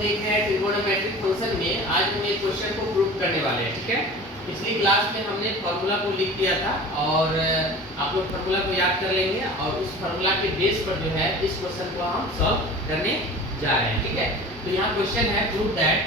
देख रहे हैं ट्रिगोनोमेट्रिक फंक्शन में। आज हम एक क्वेश्चन को प्रूव करने वाले हैं, ठीक है। पिछली क्लास में हमने फार्मूला को लिख दिया था और आप लोग फार्मूला को याद कर लेंगे और उस फार्मूला के बेस पर जो है इस क्वेश्चन को हम सॉल्व करने जा रहे हैं, ठीक है। तो यहाँ क्वेश्चन है prove that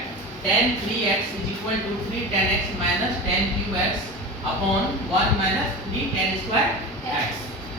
tan 3x is equal to 3 tan x minus tan cube x upon 1 minus 3 tan square x।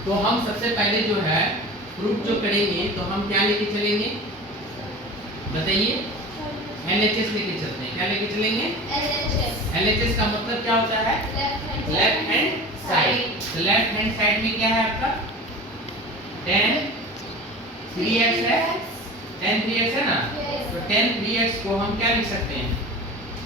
तो हम सबसे पहले जो है प्रूफ जो करेंगे तो हम क्या लेके चलेंगे बताइए? LHS लेके चलते हैं। क्या लेके चलेंगे? LHS का मतलब क्या होता है? Left hand side. तो लेफ्ट हैंड साइड में क्या है आपका? tan 3x है। tan 3x है ना? तो tan 3x को हम क्या लिख सकते हैं?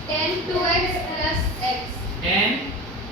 tan 2x plus x। tan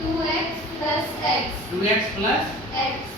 2x plus x। 2x plus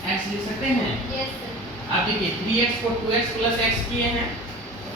x लिख सकते हैं। Yes sir। अब देखिए 3x को 2x plus x किए हैं।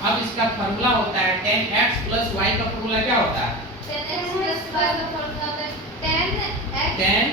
अब इसका फार्मूला होता है tan x plus y का फार्मूला क्या होता है? tan x plus y का फार्मूला होता है tan x। tan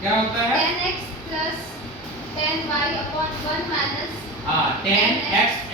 क्या होता है? tan x plus tan y upon 1 minus tan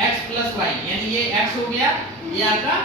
x plus y, यानी ये x हो गया, ये आपका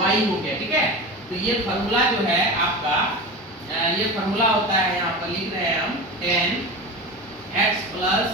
y हो गया, ठीक है। तो ये फार्मूला जो है आपका ये फार्मूला होता है, यहाँ पर लिख रहे हैं हम tan x plus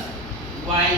y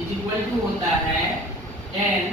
is equal to होता है tan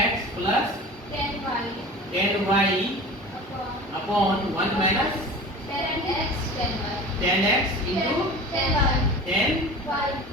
x plus tan y upon 1 minus tan x tan x into tan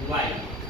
y।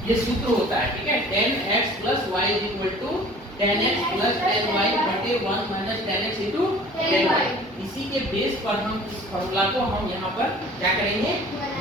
ये सूत्र होता है, ठीक है। tan x plus y is equal to tan x plus tan y बटे 1 minus tan x into tan y। इसी के base पर हम इस फार्मूला को हम यहाँ पर क्या करेंगे?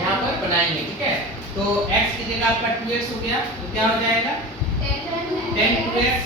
यहाँ पर बनाएंगे, ठीक है। तो x की जगह आपका 2x हो गया, तो क्या हो जाएगा? tan 2x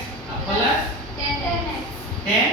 plus tan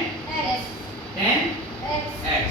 x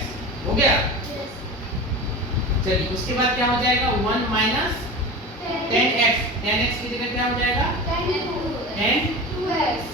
हो गया। चलिए उसके बाद क्या हो जाएगा? 1 minus tan x की जगह क्या हो जाएगा? tan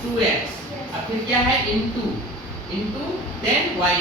2x। अब फिर क्या है? इनटू tan y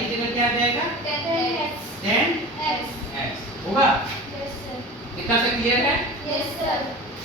की जगह क्या आ जाएगा? tan x होगा। इतना तक क्लियर है?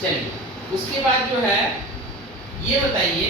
चलिए उसके बाद जो है ये बताइए,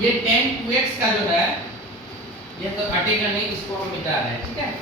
ये tan 2x का जो है ये तो हटेगा नहीं, इसको हम मिटा रहे हैं, ठीक है।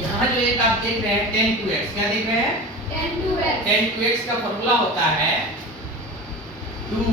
यहाँ जो एक आप देख रहे हैं tan 2x, क्या देख रहे हैं? tan 2x का फॉर्मूला होता है 2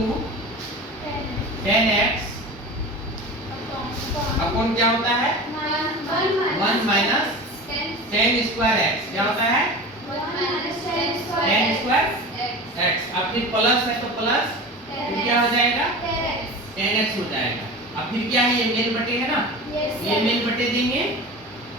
tan x अपॉन क्या होता है? 1 minus tan square x। क्या होता है? tan square x। अब फिर प्लस है तो प्लस फिर क्या हो जाएगा? tan x हो जाएगा। अब फिर क्या है? ये मेल बटे है ना, ये मेल बटे देंगे।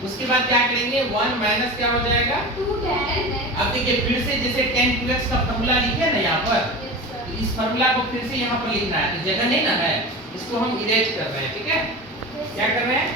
उसके बाद क्या करेंगे? 1 माइनस क्या हो जाएगा? अब देखिए फिर से जैसे tan 2x का फार्मूला लिखे ना यहाँ पर, तो इस फार्मूला को फिर से यहाँ पर लिखना है, तो जगह नहीं ना है, इसको हम इरेज कर रहे हैं, ठीक है। क्या कर रहे हैं?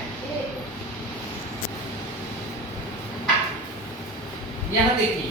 यहाँ देखिए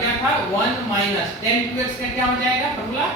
क्या था? 1 माइनस tan 2x का क्या हो जाएगा formula?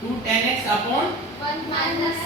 2 tan x upon 1 minus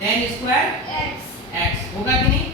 tan square x होगा कि नहीं?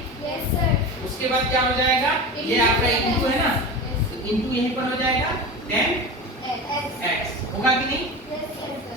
उसके बाद क्या हो जाएगा? ये आपका इनटू है ना, तो इनटू यहीं पर हो जाएगा tan x होगा कि नहीं?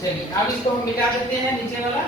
चलिए अब इसको हम मिटा देते हैं, नीचे वाला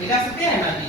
मिटा सकते हैं ना जी?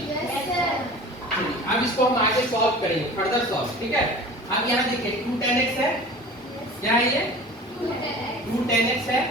चलिए अब इसको हम आगे सॉल्व करेंगे, फर्दर सॉल्व, ठीक है। अब यहाँ देखिए 2 tan x है, क्या है ये? 2 tan x है।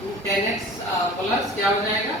2 tan x प्लस क्या हो जाएगा?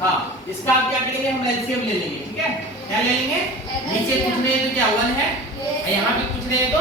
हाँ, इसका आप क्या करेंगे? हम एलसीएम ले लेंगे, ठीक है। क्या ले लेंगे? नीचे कुछ नहीं है तो क्या 1 है, यहाँ भी कुछ नहीं है तो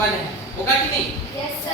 1 है, होगा कि नहीं?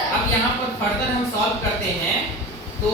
अब यहाँ पर फर्दर हम सॉल्व करते हैं तो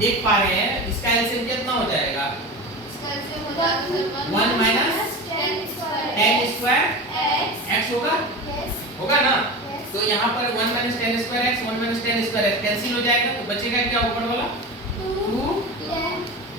देख पा रहे हैं इसका एलसीएम कितना हो जाएगा? 1 माइनस tan स्क्वायर x होगा ना। तो यहाँ पर 1 minus tan square x 1 minus tan square x cancel हो जाएगा, तो बचेगा क्या ऊपर वाला?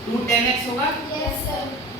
2 tan x होगा।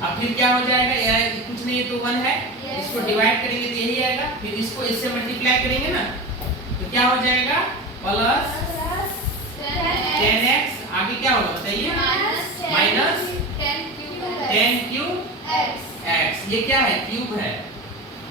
अब फिर क्या हो जाएगा? यहाँ कुछ नहीं है तो 1 है, इसको डिवाइड करेंगे तो यही आएगा, फिर इसको इससे मल्टीप्लाई करेंगे ना तो क्या हो जाएगा प्लस 10x, आगे क्या होगा बताइए, माइनस 10 क्यूब x, ये क्या है क्यूब है,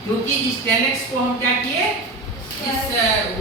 क्योंकि इस 10x को हम क्या किए इस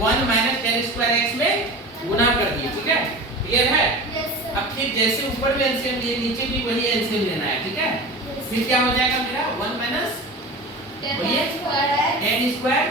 1 माइनस 10 स्क्वायर x में गुना कर दिए, ठीक है, क्लियर है। अब फिर जैसे ऊपर में एलसीएम लिए नीचे भी वही एलसीएम लेना है, ठीक है, फिर क्या हो जाएगा मेरा 1 माइनस 10 स्क्वायर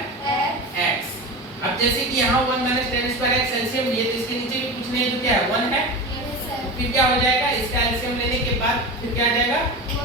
x। अब जैसे कि यहाँ 1 माइनस 10 स्क्वायर x एलसीएम लिए तो इसके नीचे भी कुछ नहीं है तो क्या है 1 है, तो फिर क्या हो जाएगा इसका एलसीएम लेने के बाद फिर क्या आ जाएगा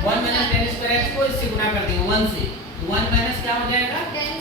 1 माइनस 10 स्क्वायर x को इससे गुना कर देंगे 1 से, 1 माइनस क्या हो जाएगा 10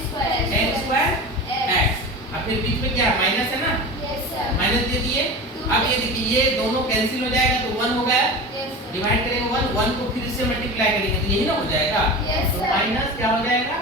स्क्वायर x। अब फिर बीच में क्या माइनस है ना, माइनस दे दिए। अब ये देखिए ये दोनों कैंसिल हो जाएगा तो 1 हो गया, डिवाइड करेंगे 1 को फिर इससे मल्टीप्लाई करेंगे तो यही ना हो जाएगा, तो माइनस क्या हो जाएगा,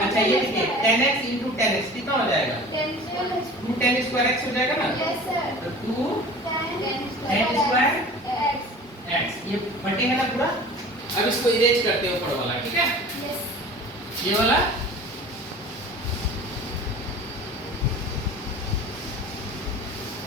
अच्छा ये देखिए 10x into 10x कितना हो जाएगा 2 10 स्क्वायर x हो जाएगा ना, तो 2 10 स्क्वायर x ये बटेगा ना पूरा। अब इसको इरेज करते हैं ऊपर वाला, ठीक है, ये वाला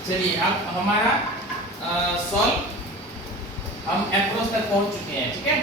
चलिए अब हमारा सॉल्व हम अप्रोच तक पहुंच चुके हैं, ठीक है।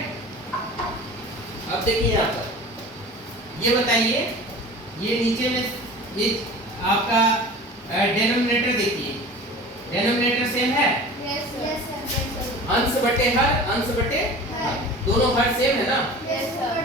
अब देखिए यहाँ पर ये बताइए ये नीचे में ये आपका डेनोमिनेटर देखिए, डेनोमिनेटर सेम है, अंश बटे हर, अंश बटे दोनों हर सेम है ना,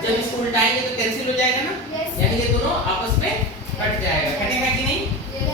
जब इसको उल्टाएंगे तो कैंसिल हो जाएगा ना, यानी ये दोनों आपस में कट जाएगा, कटेगा कि नहीं,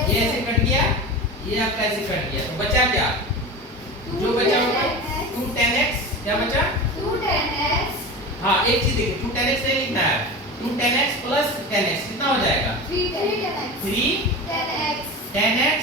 ये ऐसे कट गया ये आपका ऐसे कट गया, तो बचा क्या, जो बचा होगा 2 10x, क्या बचा 2 10x, हाँ एक चीज देखिए 2 10x नहीं लिखना है, 2 10x प्लस 10x कितना हो जाएगा 3 10x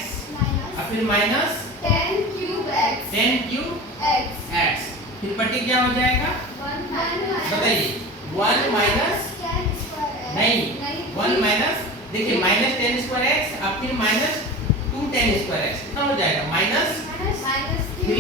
और फिर माइनस 10 क्यूब x, फिर बटे क्या हो जाएगा बताइए 1 माइनस नहीं 1 माइनस देखिए माइनस 10 स्क्वायर x और फिर माइनस 2 10 स्क्वायर x कितना हो जाएगा minus 3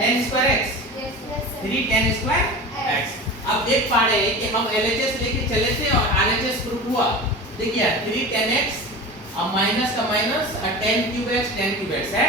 10 square x 3 10 square x। अब देख पा रहे हैं कि हम LHS लेके चले थे और RHS प्रूफ हुआ, देखिए 3 10x और माइनस का माइनस और 10 क्यूब x है,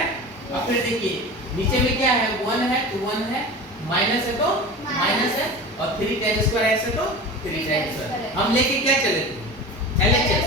और फिर देखिए नीचे में क्या है 1 है तो 1 है, माइनस है तो माइनस है, और 3 10 स्क्वायर x है तो 3 10 स्क्वायर। हम लेके क्या चले थे LHS,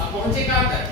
अब पहुंचे कहां तक,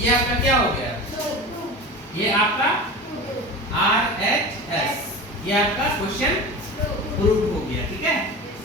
ये आपका क्या हो गया, ये आपका RHS, ये आपका क्वेश्चन प्रूव हो गया, ठीक है।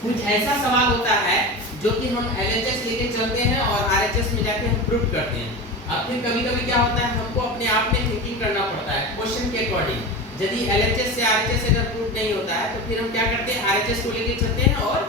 कुछ ऐसा सवाल होता है जो कि हम LHS लेके चलते हैं और RHS में जाके हम प्रूव करते हैं। अब फिर कभी-कभी क्या होता है हमको अपने आप में थिंकिंग करना पड़ता है क्वेश्चन के अकॉर्डिंग। यदि LHS से RHS अगर प्रूव नहीं होता है तो फिर हम क्या करते हैं RHS को लेके चलते हैं और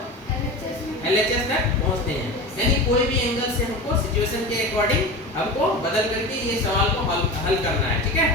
LHS तक पहुंचते हैं, यानी कोई भी एंगल से हमको सिचुएशन के अकॉर्डिंग हमको बदल करके ये सवाल को हल करना है, ठीक है,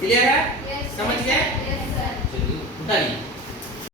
क्लियर है, समझ गए, चलिए उठाइए।